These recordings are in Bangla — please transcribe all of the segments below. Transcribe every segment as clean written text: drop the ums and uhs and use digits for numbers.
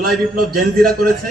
জুলাই বিপ্লব জেনজিরা করেছে,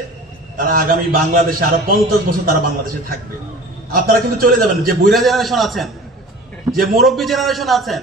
তারা আগামী বাংলাদেশে আরো 50 বছর তারা বাংলাদেশে থাকবে। আপনারা কিন্তু চলে যাবেন, যে বুইরা জেনারেশন আছেন, যে মুরব্বী জেনারেশন আছেন,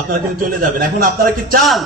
আপনারা কিন্তু চলে যাবেন। এখন আপনারা কি চান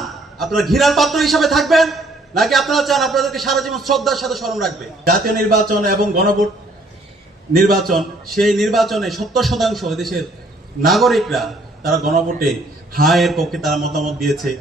আপনারা ঘৃণার পাত্র হিসেবে থাকবেন, নাকি আপনারা চান আপনাদেরকে সারা জীবন শ্রদ্ধার সাথে স্মরণ রাখবে? জাতীয় নির্বাচন এবং গণভোট নির্বাচন, সেই নির্বাচনে 70% দেশের নাগরিকরা তারা গণভোটে হ্যাঁ এর পক্ষে তারা মতামত দিয়েছে,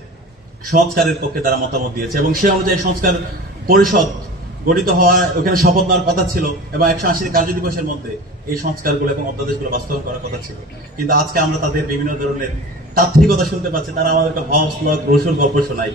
সংস্কারের পক্ষে তারা মতামত দিয়েছে, এবং সে অনুযায়ী সংস্কার পরিষদ গঠিত হওয়া, ওখানে শপথ নেওয়ার কথা ছিল, এবং 180 কার্য দিবসের মধ্যে এই সংস্কারগুলো এবং অধ্যাদেশগুলো বাস্তবায়ন করার কথা ছিল। কিন্তু আজকে আমরা তাদের বিভিন্ন ধরনের তাত্ত্বিকতা শুনতে পাচ্ছি, তারা আমাদেরকে হস লক রসুর গল্প শোনায়।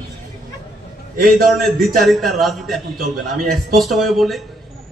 এই ধরনের দ্বিচারিতার রাজনীতি এখন চলবে না। আমি স্পষ্টভাবে বলি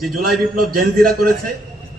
যে জুলাই বিপ্লব জেনজিরা করেছে,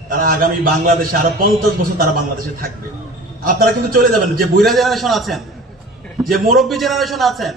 তারা আগামী বাংলাদেশে আরো 50 বছর তারা বাংলাদেশে থাকবে। আপনারা কিন্তু চলে যাবেন, যে বুইরা জেনারেশন আছেন, যে মুরব্বী জেনারেশন আছেন,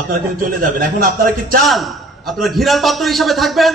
আপনারা কিন্তু চলে যাবেন। এখন আপনারা কি চান আপনারা ঘৃণার পাত্র হিসেবে থাকবেন,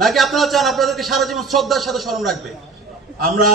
নাকি আপনারা চান আপনাদেরকে সারা জীবন শ্রদ্ধার সাথে স্মরণ রাখবে? আমরা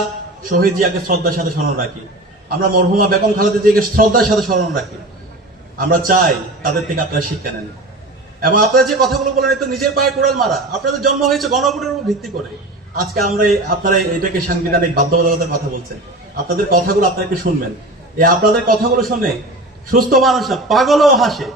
শহীদ জিয়াকে শ্রদ্ধার সাথে স্মরণ রাখি, আমরা মরহুমা বেগম খালেদা জিয়াকে শ্রদ্ধার সাথে স্মরণ রাখি। আমরা চাই তাদের থেকে আপনারা শিক্ষা নেন, এবং আপনারা যে কথাগুলো বলেন তো নিজের পায়ে কোড়াল মারা। আপনাদের জন্ম হয়েছে গণভোটের উপর ভিত্তি করে। আজকে আপনারা এটাকে সাংবিধানিক বাধ্যবাধকতার কথা বলছেন। আপনাদের কথাগুলো আপনারা একটু শুনবেন। এই আপনাদের কথাগুলো শুনে সুস্থ মানুষরা পাগলও হাসে।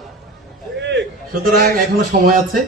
সুতরাং এখনো সময় আছে,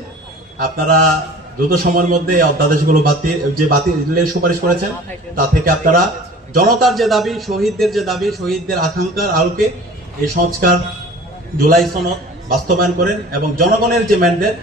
আপনারা দ্রুত সময়ের মধ্যে অধ্যাদেশগুলো বাতিলের সুপারিশ করেছেন, তা থেকে আপনারা জনতার যে দাবি, শহীদদের যে দাবি, শহীদদের আকাঙ্ক্ষার আলোকে এই সংস্কার জুলাই সনদ বাস্তবায়ন করেন, এবং জনগণের যে ম্যান্ডেট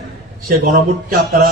সে গণভোটকে আপনারা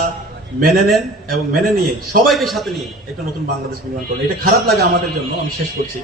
মেনে নেন, এবং মেনে নিয়ে সবাইকে সাথে নিয়ে একটা নতুন বাংলাদেশ নির্মাণ করেন। এটা খারাপ লাগে আমাদের জন্য। আমি শেষ করছি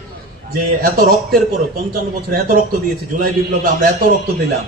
যে এত রক্তের পরও 55 বছরে এত রক্ত দিয়েছি, জুলাই বিপ্লবে আমরা এত রক্ত দিলাম,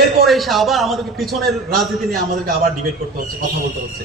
এরপরে এসে আবার আমাদেরকে পিছনের রাজনীতি নিয়ে আমাদেরকে আবার ডিবেট করতে হচ্ছে, কথা বলতে হচ্ছে।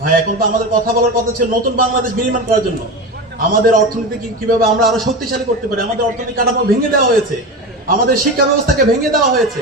ভাই, এখন তো আমাদের কথা বলার কথা ছিল নতুন বাংলাদেশ নির্মাণ করার জন্য। আমাদের অর্থনীতি কিভাবে আমরা আরো শক্তিশালী করতে পারি। আমাদের অর্থনৈতিক কাঠামো ভেঙে দেওয়া হয়েছে, আমাদের শিক্ষা ব্যবস্থাকে ভেঙে দেওয়া হয়েছে,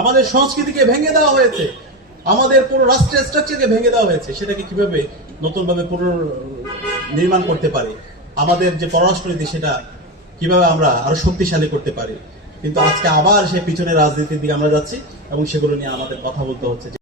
আমাদের সংস্কৃতিকে ভেঙে দেওয়া হয়েছে, আমাদের পুরো রাষ্ট্রের স্ট্রাকচারকে ভেঙে দেওয়া হয়েছে। সেটাকে কিভাবে নতুন ভাবে নির্মাণ করতে পারি, আমাদের যে পররাষ্ট্রনীতি সেটা কিভাবে আমরা আরো শক্তিশালী করতে পারি। কিন্তু আজকে আবার সেই পিছনের রাজনীতির দিকে আমরা যাচ্ছি, এবং সেগুলো নিয়ে আমাদের কথা বলতে হচ্ছে।